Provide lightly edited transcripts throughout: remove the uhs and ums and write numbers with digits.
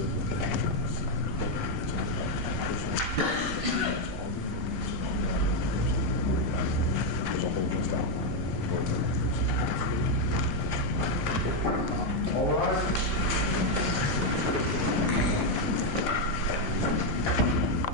All right.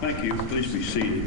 Thank you. Please be seated.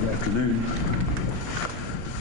Good afternoon.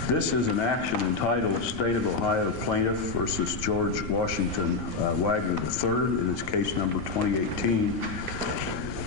This is an action entitled State of Ohio Plaintiff versus George Washington Wagner III. It is case number 2018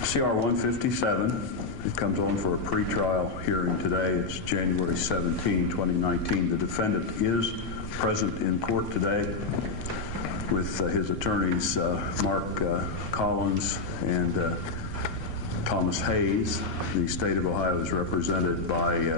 CR 157. It comes on for a pretrial hearing today. It's January 17, 2019. The defendant is present in court today with his attorneys Mark Collins and Thomas Hayes. The state of Ohio is represented by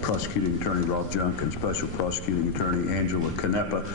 Prosecuting Attorney Rob Junk and Special Prosecuting Attorney Angela Canepa.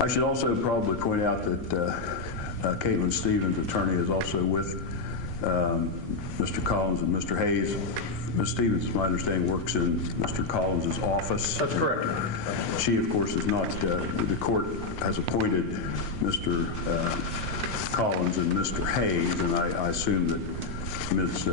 I should also probably point out that Caitlin Stevens, attorney, is also with Mr. Collins and Mr. Hayes. Ms. Stevens, my understanding, works in Mr. Collins' office. That's correct. She, of course, is not, the court has appointed Mr. Collins and Mr. Hayes, and I assume that Ms.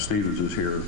Stevens is here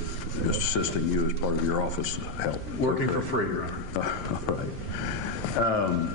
just assisting you as part of your office help. Working for free, Your Honor. All right.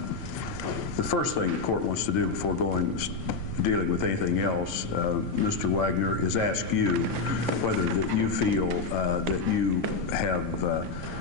The first thing the court wants to do before dealing with anything else, Mr. Wagner, is ask you whether that you feel that you have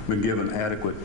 been given adequate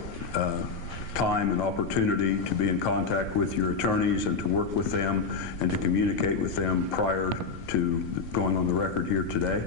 time and opportunity to be in contact with your attorneys and to work with them and to communicate with them prior to going on the record here today?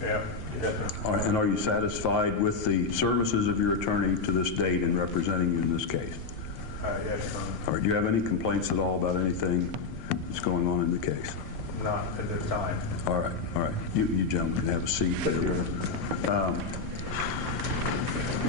Yeah. And are you satisfied with the services of your attorney to this date in representing you in this case? Yes, Your Honor. All right. Do you have any complaints at all about anything that's going on in the case? Not at this time. All right. All right. You gentlemen can have a seat.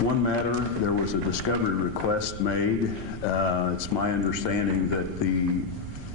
One matter, there was a discovery request made. It's my understanding that the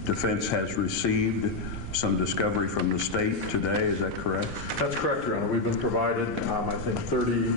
defense has received some discovery from the state today. Is that correct? That's correct, Your Honor. We've been provided, I think, 30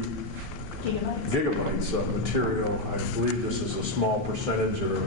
gigabytes of material. I believe this is a small percentage or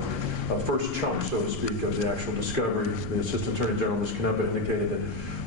a first chunk, so to speak, of the actual discovery. The Assistant Attorney General, Ms. Canepa, indicated that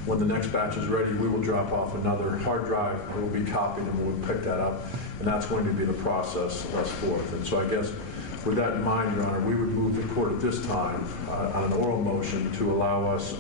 when the next batch is ready, we will drop off another hard drive. It will be copied and we'll pick that up, and that's going to be the process thus forth. And so I guess with that in mind, Your Honor, we would move the court at this time on an oral motion to allow us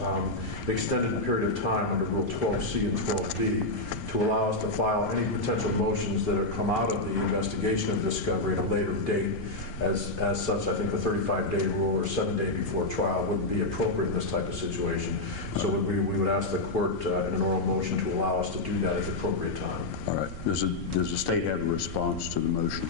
extended period of time under Rule 12C and 12B to allow us to file any potential motions that have come out of the investigation of discovery at a later date. As such, I think the 35-day rule or 7-day before trial wouldn't be appropriate in this type of situation. So we would ask the court in an oral motion to allow us to do that at the appropriate time. All right. Does the state have a response to the motion?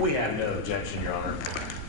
We have no objection, Your Honor.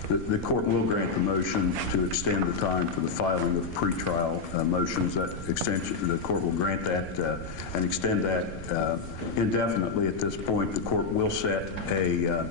The court will grant the motion to extend the time for the filing of pretrial motions. That extension, the court will grant that and extend that indefinitely. At this point, the court will set a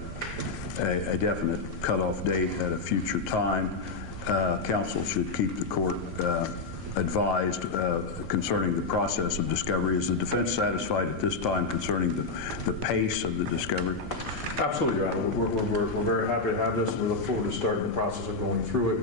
definite cutoff date at a future time. Counsel should keep the court advised concerning the process of discovery. Is the defense satisfied at this time concerning the pace of the discovery? Absolutely, Your Honor. We're very happy to have this, and we look forward to starting the process of going through it,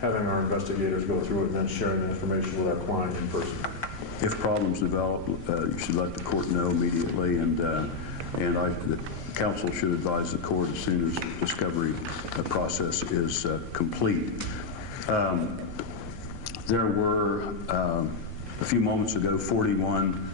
having our investigators go through it, and then sharing the information with our client in person. If problems develop, you should let the court know immediately, and the counsel should advise the court as soon as the discovery process is complete. There were, a few moments ago, 41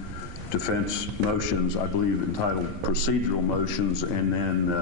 defense motions, I believe entitled procedural motions, and then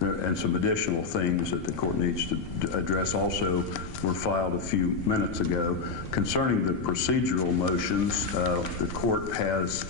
and some additional things that the court needs to address also were filed a few minutes ago. Concerning the procedural motions, the court has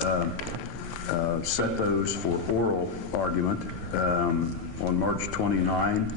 set those for oral argument on March 29,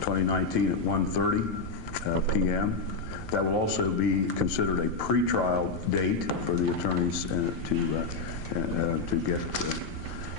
2019 at 1:30 p.m. That will also be considered a pretrial date for the attorneys to get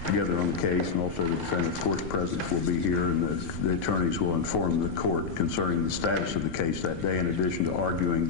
together on the case, and also the defendant, of course, presence will be here, and the attorneys will inform the court concerning the status of the case that day, in addition to arguing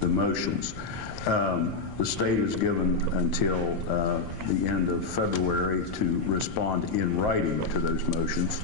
the motions. The state is given until the end of February to respond in writing to those motions,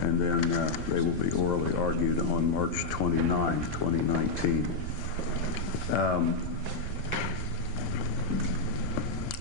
and then they will be orally argued on March 29, 2019.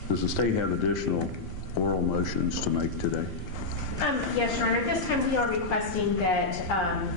Does the state have additional oral motions to make today? Yes, Your Honor. At this time, we are requesting that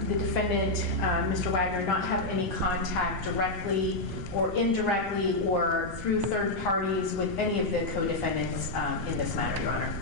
the defendant, Mr. Wagner, not have any contact directly or indirectly or through third parties with any of the co-defendants in this matter, Your Honor.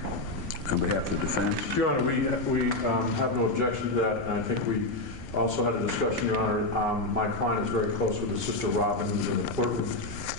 On behalf of the defense? Your Honor, we have no objection to that, and I think we also had a discussion, Your Honor. My client is very close with his sister Robin, who's in the courtroom,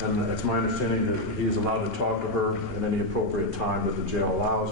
and it's my understanding that he is allowed to talk to her at any appropriate time that the jail allows,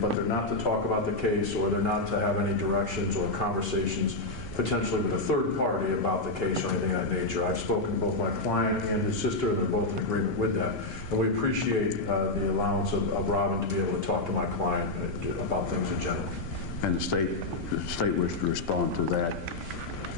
but they're not to talk about the case, or they're not to have any directions or conversations potentially with a third party about the case or anything of that nature. I've spoken to both my client and his sister, and they're both in agreement with that. And we appreciate the allowance of Robin to be able to talk to my client about things in general. And the state wishes to respond to that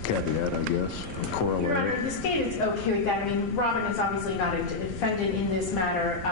caveat, I guess, corollary. Your Honor, the state is okay with that. I mean, Robin is obviously not a defendant in this matter,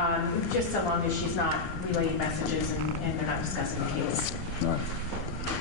just so long as she's not relaying messages and they're not discussing the case. All right.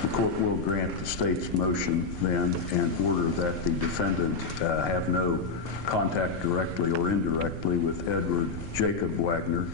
The court will grant the state's motion then and order that the defendant have no contact directly or indirectly with Edward Jacob Wagner,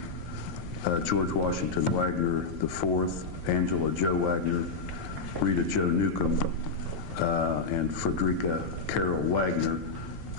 George Washington Wagner IV, Angela Jo Wagner, Rita Jo Newcomb, and Frederica Carol Wagner.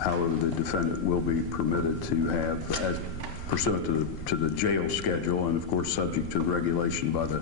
However, the defendant will be permitted to have, pursuant to the jail schedule, and of course subject to the regulation by the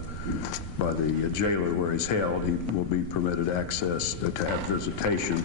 jailer where he's held, he will be permitted access to have visitation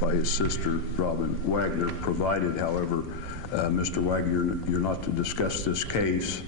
by his sister Robin Wagner, provided, however, Mr. Wagner, you're not to discuss this case,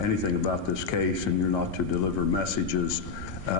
anything about this case, and you're not to deliver messages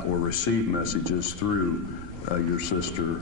or receive messages through your sister,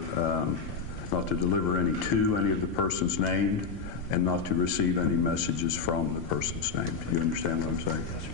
not to deliver any to any of the persons named, and not to receive any messages from the persons named. Do you understand what I'm saying? Yes,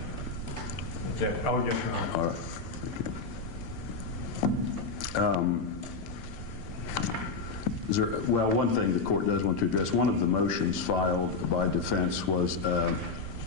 sir. I'll get you on. All right. Thank you. Well, one thing the court does want to address, one of the motions filed by defense was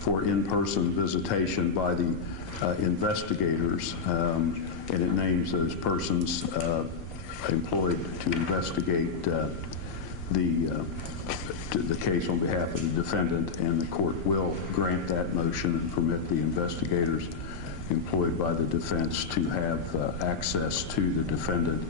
for in-person visitation by the investigators, and it names those persons employed to investigate the case on behalf of the defendant, and the court will grant that motion and permit the investigators employed by the defense to have access to the defendant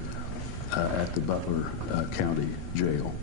at the Butler County Jail.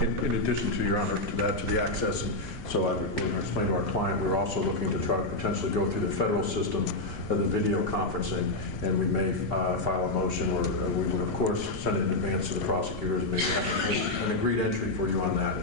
In addition to, Your Honor, to the access, and so we're going to explain to our client, we're also looking to try to potentially go through the federal system of the video conferencing, and we may file a motion, or we would, of course, send it in advance to the prosecutors and maybe have an agreed entry for you on that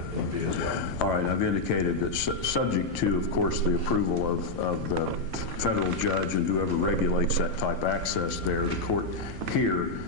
as well. All right, I've indicated that subject to, of course, the approval of the federal judge and whoever regulates that type access there, the court here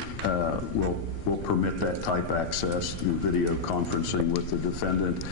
will permit that type access through video conferencing with the defendant,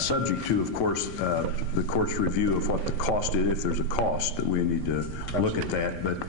subject to, of course, the court's review of what the cost is, if there's a cost that we need to look at that. But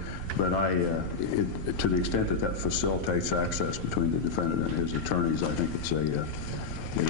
to the extent that that facilitates access between the defendant and his attorneys, I think it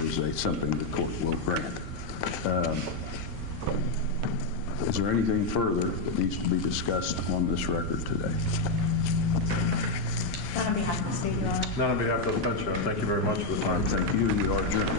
is something the court will grant. Is there anything further that needs to be discussed on this record today? Not on behalf of the state, Your Honor. Not on behalf of the defense, Your Honor. Thank you very much for the time. Thank you, and we are adjourned.